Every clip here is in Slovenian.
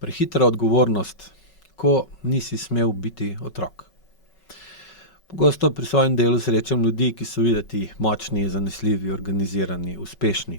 Prehitra odgovornost, ko nisi smel biti otrok. Pogosto pri svojem delu srečam ljudi, ki so videti močni, zanesljivi, organizirani, uspešni.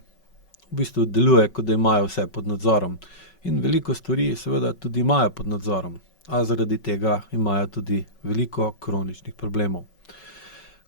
V bistvu deluje, kot da imajo vse pod nadzorom. In veliko stvari seveda tudi imajo pod nadzorom, a zaradi tega imajo tudi veliko kroničnih problemov.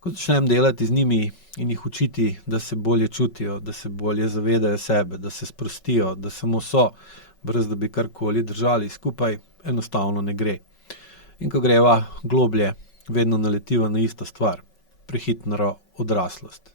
Ko začnem delati z njimi in jih učiti, da se bolje čutijo, da se bolje zavedajo sebe, da se sprostijo, da samo so, brez da bi karkoli držali skupaj, enostavno ne gre. In ko greva globlje, vedno naletiva na isto stvar, prehitro odraslost.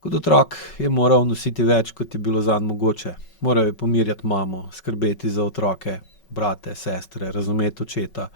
Kot otrok je moral nositi več, kot je bilo zanj mogoče. Moral je pomirjati mamo, skrbeti za otroke, brate, sestre, razumeti očeta,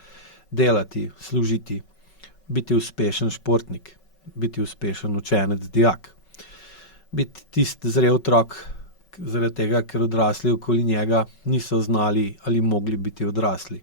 delati, služiti, biti uspešen športnik, biti uspešen učenec, dijak. Biti tisti zrel otrok, zaradi tega, ker odrasli okoli njega niso znali ali mogli biti odrasli.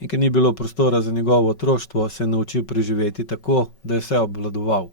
In ker ni bilo prostora za njegovo otroštvo, se je naučil preživeti tako, da je vse obvladoval.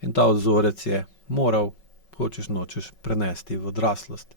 In ta vzorec je moral, hočeš nočeš, prenesti v odraslost.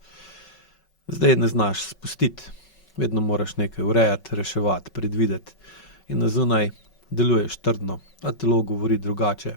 Zdaj ne znaš spustiti, vedno moraš nekaj urejati, reševati, predvideti. In na zunaj deluješ trdno, a telo govori drugače.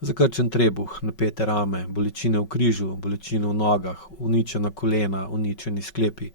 Zakrčen trebuh, napete rame, bolečine v križu, bolečine v nogah, uničena kolena, uničeni sklepi,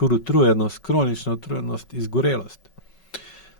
utrujenost, kronična utrujenost, izgorelost,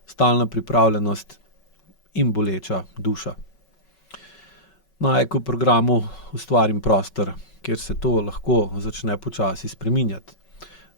stalna pripravljenost in boleča duša. Na Eko programu ustvarim prostor, kjer se to lahko začne počasi spreminjati.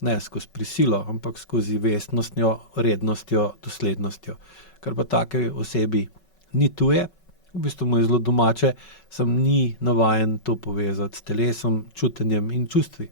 Ne skozi prisilo, ampak skozi vestnostjo, rednostjo, doslednostjo. Kar pa take osebi ni tuje, v bistvu mu je zelo domače, sem ni navajen to povezati s telesom, čutenjem in čustvi.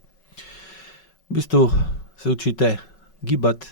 V bistvu se učite gibati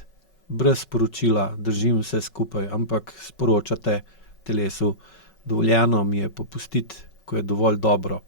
brez sporočila, držim vse skupaj, ampak sporočate telesu, dovoljeno mi je popustiti, ko je dovolj dobro.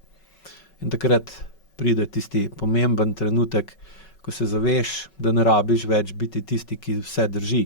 In takrat pride tisti pomemben trenutek, ko se zaveš, da ne rabiš več biti tisti, ki vse drži.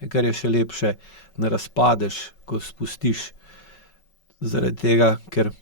In kar je še lepše, ne razpadeš, ko spustiš. Zaradi tega, ker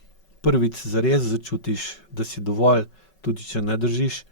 prvič zares začutiš, da si dovolj, tudi če ne držiš,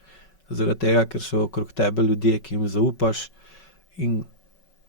zaradi tega, ker so okrog tebe ljudje, ki jim zaupaš, in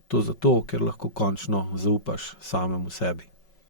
to zato, ker lahko končno zaupaš samemu sebi.